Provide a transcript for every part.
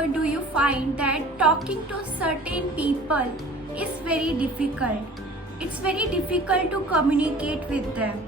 ever do you find that talking to certain people is very difficult? It's very difficult to communicate with them.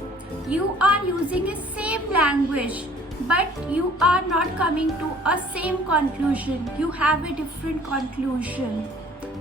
You are using the same language, but you are not coming to a same conclusion. You have a different conclusion.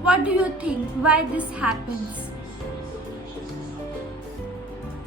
What do you think? Why this happens?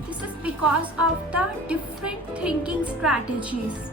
This is because of the different thinking strategies.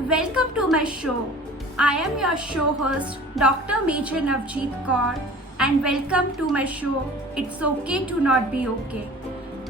Welcome to my show. I am your show host, Dr. Major Navjeet Kaur, and welcome to my show, It's Okay to Not Be Okay.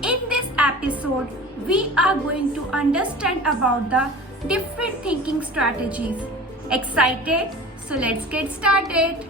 In this episode, we are going to understand about the different thinking strategies. Excited? So let's get started.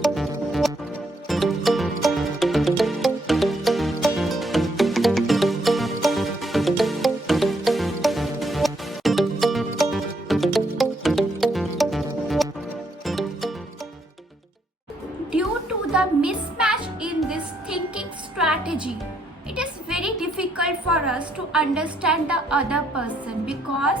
Due to the mismatch in this thinking strategy, it is very difficult for us to understand the other person because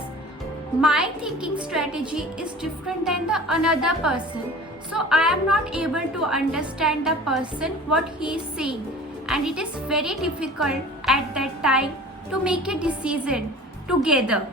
my thinking strategy is different than the another person. So I am not able to understand the person what he is saying, and it is very difficult at that time to make a decision together.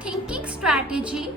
Thinking strategy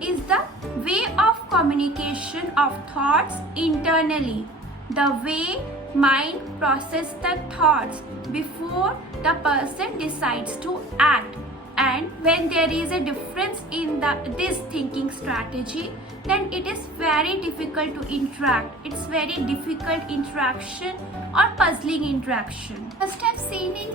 is the way of communication of thoughts internally, the way mind processes the thoughts before the person decides to act. And when there is a difference in this thinking strategy, then it is very difficult to interact. It's very difficult interaction or puzzling interaction. I must have seen in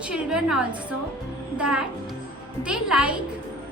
children also that they like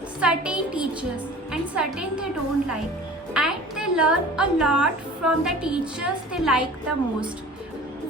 certain teachers and certain they don't like, and they learn a lot from the teachers they like the most.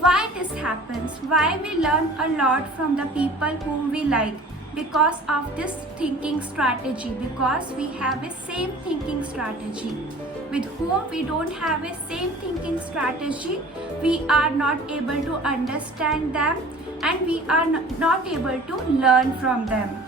Why this happens? Why we learn a lot from the people whom we like? Because of this thinking strategy, because we have a same thinking strategy. With whom we don't have a same thinking strategy, we are not able to understand them and we are not able to learn from them.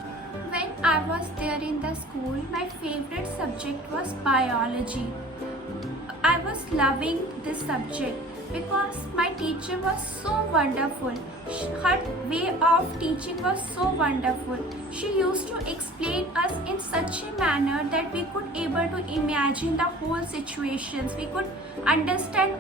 When I was there in the school, my favorite subject was biology. I was loving this subject because my teacher was so wonderful. Her way of teaching was so wonderful. She used to explain us in such a manner that we could able to imagine the whole situations. We could understand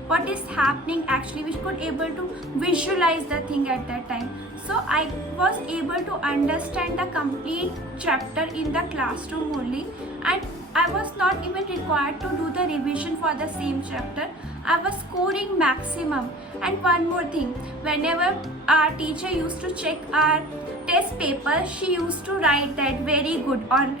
what is happening actually. We could able to visualize the thing at that time. So I was able to understand the complete chapter in the classroom only, and I was not even required to do the revision for the same chapter. I was scoring maximum. And one more thing, whenever our teacher used to check our test paper, she used to write that very good on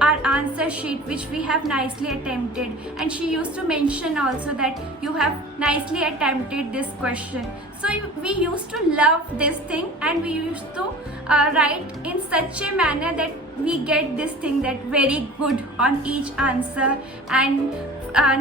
our answer sheet which we have nicely attempted, and she used to mention also that you have nicely attempted this question. So we used to love this thing, and we used to write in such a manner that we get this thing that very good on each answer, and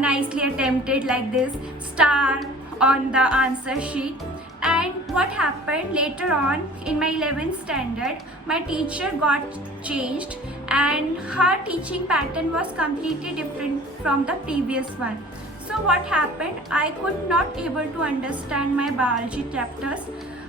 nicely attempted like this star on the answer sheet. And what happened later on in my 11th standard, my teacher got changed and her teaching pattern was completely different from the previous one. So what happened, I could not able to understand my biology chapters,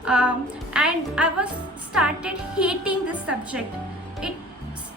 and I was started hating this subject.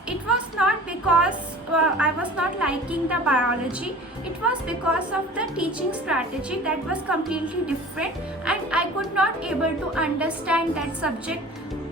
It was not because I was not liking the biology. It was because of the teaching strategy that was completely different, and I could not able to understand that subject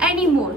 anymore.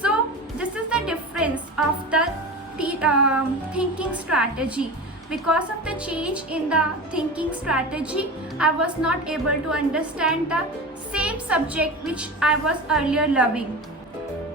So this is the difference of the thinking strategy. Because of the change in the thinking strategy, I was not able to understand the same subject which I was earlier loving.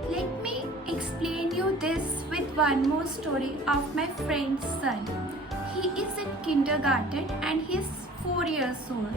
Let me explain you this with one more story of my friend's son. He is in kindergarten and he is 4 years old.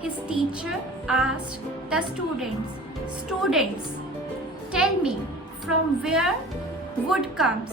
His teacher asked the students, tell me from where wood comes.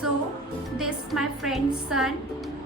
So this my friend's son,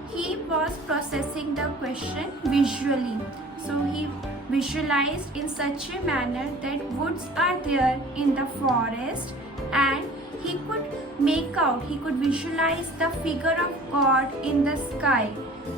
he was processing the question visually. So he visualized in such a manner that woods are there in the forest, and he could visualize the figure of God in the sky,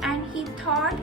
and he thought,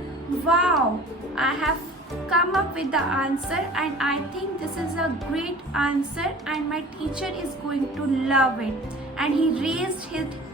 wow, I have come up with the answer, and I think this is a great answer and my teacher is going to love it. And he raised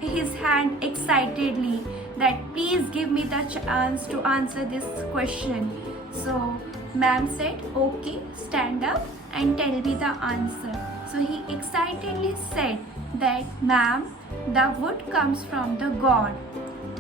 his hand excitedly that please give me the chance to answer this question. So ma'am said, okay, stand up and tell me the answer. So he excitedly said that, ma'am, the wood comes from the God.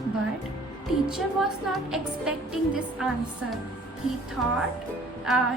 But teacher was not expecting this answer. He thought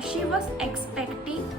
she was expecting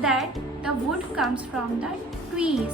that the wood comes from the trees,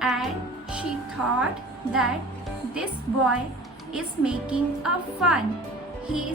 and she thought that this boy is making a fun. He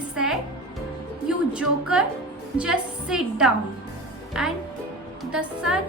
said, you joker, just sit down. And the son,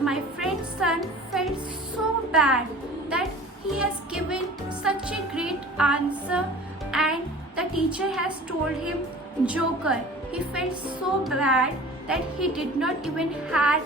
my friend's son, felt so bad that he has given such a great answer and the teacher has told him joker. He felt so bad that he did not even had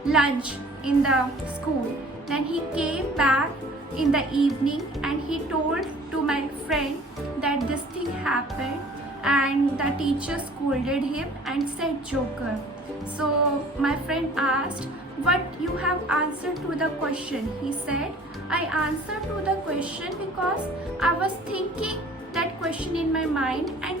lunch in the school. Then he came back in the evening and he told to my friend that this thing happened, and the teacher scolded him and said joker. So my friend asked, what you have answered to the question? He said, I answered to the question because I was thinking that question in my mind and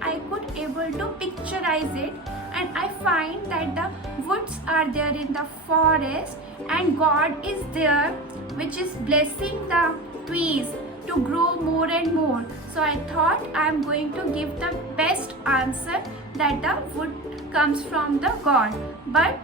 I could able to picturize it, and I find that the woods are there in the forest and God is there which is blessing the trees to grow more and more. So I thought I am going to give the best answer that the wood comes from the God. But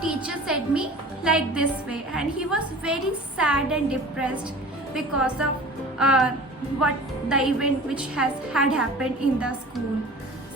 teacher said me like this way, and he was very sad and depressed because of what the event which had happened in the school.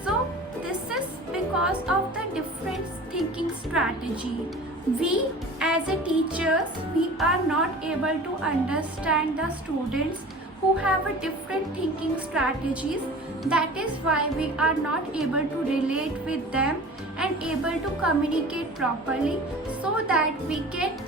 So this is because of the different thinking strategy. We as a teachers, we are not able to understand the students who have a different thinking strategies. That is why we are not able to relate with them and able to communicate properly, so that we can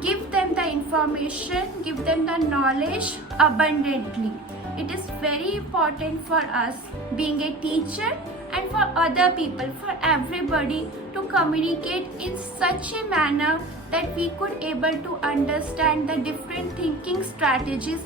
give them the information, give them the knowledge abundantly. It is very important for us being a teacher and for other people, for everybody, to communicate in such a manner that we could able to understand the different thinking strategies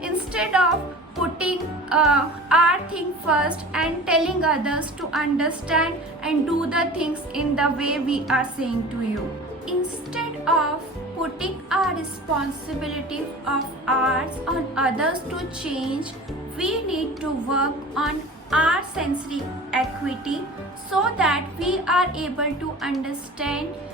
instead of putting our thing first and telling others to understand and do the things in the way we are saying to you. Instead of putting our responsibility of ours on others to change, we need to work on our sensory acuity so that we are able to understand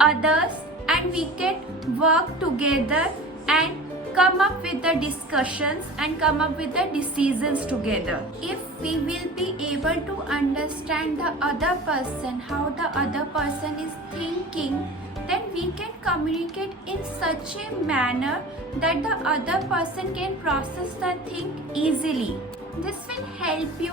others and we can work together and come up with the discussions and come up with the decisions together. If we will be able to understand the other person, how the other person is thinking, then we can communicate in such a manner that the other person can process the thing easily. This will help you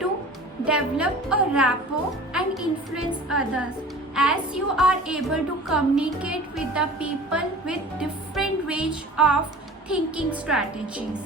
to develop a rapport and influence others, as you are able to communicate with the people with different range of thinking strategies.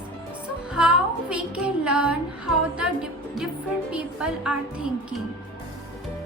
So how we can learn how the different people are thinking?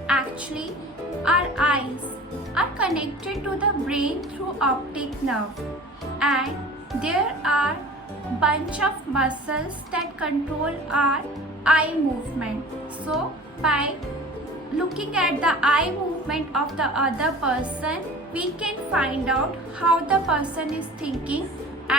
Actually, our eyes are connected to the brain through optic nerve, and there are bunch of muscles that control our eye movement. So by looking at the eye movement of the other person, we can find out how the person is thinking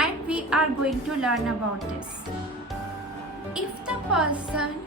and we are going to learn about this. If the person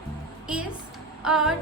is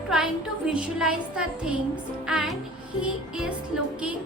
trying to visualize the things and he is looking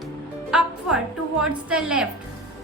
upward towards the left,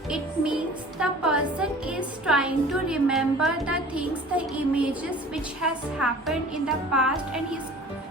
it means the person is trying to remember the things, the images which has happened in the past, and he's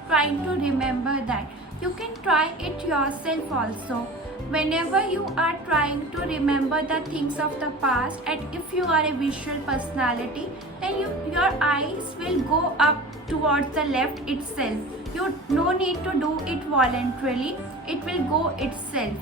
trying to remember that. You can try it yourself also. Whenever you are trying to remember the things of the past, and if you are a visual personality, then your eyes will go up towards the left itself. You no need to do it voluntarily, it will go itself.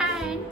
And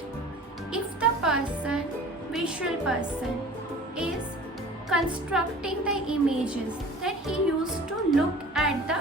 if the person, visual person, is constructing the images, then he used to look at the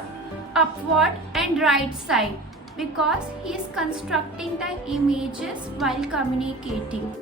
upward and right side because he is constructing the images while communicating.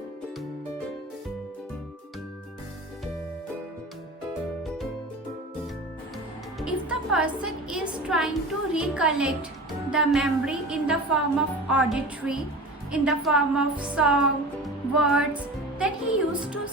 If the person is trying to recollect the memory in the form of auditory, in the form of song, words, then he used to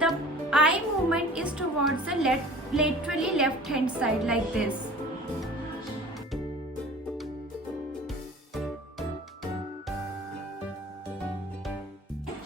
the eye movement is towards the laterally left hand side like this.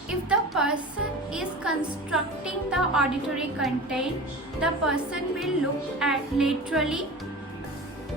If the person is constructing the auditory content, the person will look at laterally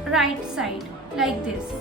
right side like this.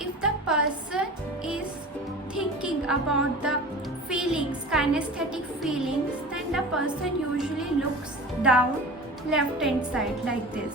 If the person is thinking about the feelings, kinesthetic feelings, then the person usually looks down left hand side like this.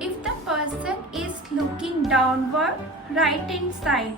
If the person is looking downward right hand side,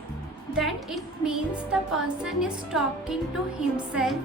then it means the person is talking to himself.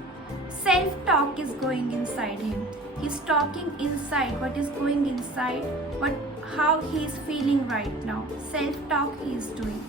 Self-talk is going inside him. He's talking inside what is going inside, how he is feeling right now. Self-talk he is doing.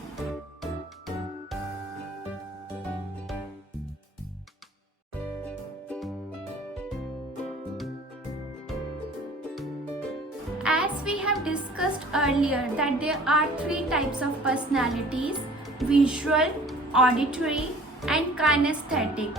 As we have discussed earlier that there are three types of personalities: visual, auditory and kinesthetic.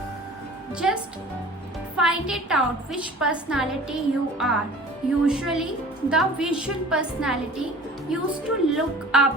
Just find it out which personality you are. Usually the visual personality used to look up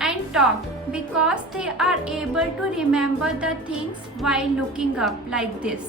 and talk because they are able to remember the things while looking up like this.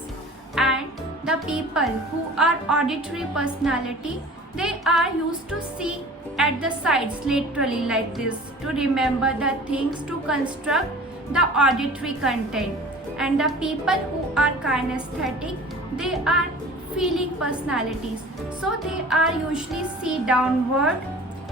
And the people who are auditory personality, they are used to see at the sides laterally like this to remember the things, to construct the auditory content. And the people who are kinesthetic, they are feeling personalities, so they are usually see downward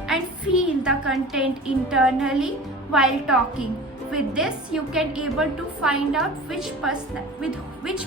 and feel the content internally while talking. With this you can able to find out which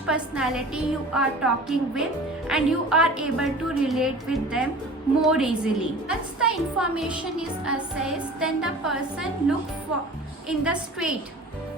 personality you are talking with, and you are able to relate with them more easily. Once the information is assessed, then the person look for in the straight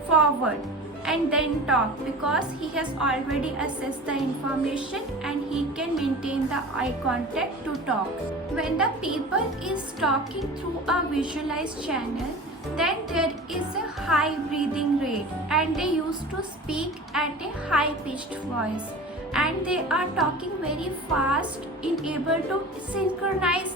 forward and then talk because he has already assessed the information and he can maintain the eye contact to talk. When the people is talking through a visualized channel, then there is a high breathing rate and they used to speak at a high pitched voice, and they are talking very fast in able to synchronize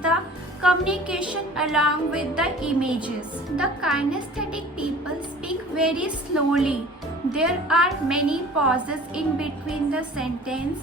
the communication along with the images. The kinesthetic people speak very slowly. There are many pauses in between the sentence.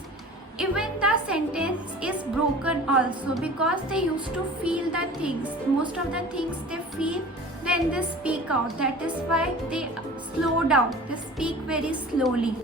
Even the sentence is broken also because they used to feel the things. Most of the things they feel, then they speak out. That is why they slow down. They speak very slowly.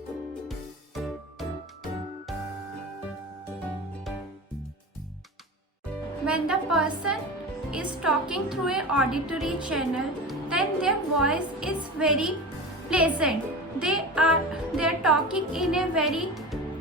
When the person is talking through an auditory channel, then their voice is very pleasant. They are talking in a very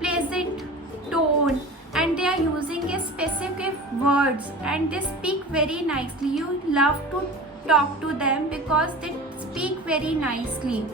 pleasant tone and they are using a specific words and they speak very nicely. You love to talk to them because they speak very nicely.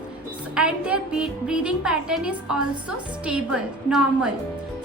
and their breathing pattern is also stable, normal.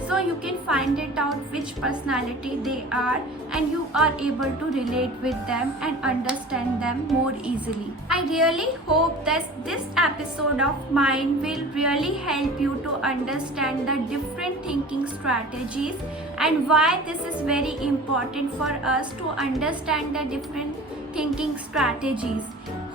So you can find it out which personality they are, and you are able to relate with them and understand them more easily. I really hope that this episode of mine will really help you to understand the different thinking strategies and why this is very important for us to understand the different thinking strategies.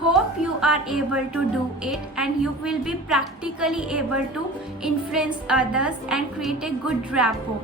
Hope you are able to do it and you will be practically able to influence others and create a good rapport.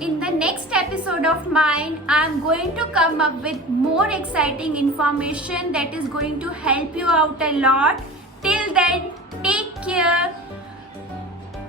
In the next episode of mine, I am going to come up with more exciting information that is going to help you out a lot. Till then, take care.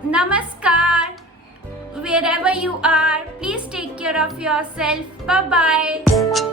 Namaskar. Wherever you are, please take care of yourself. Bye bye.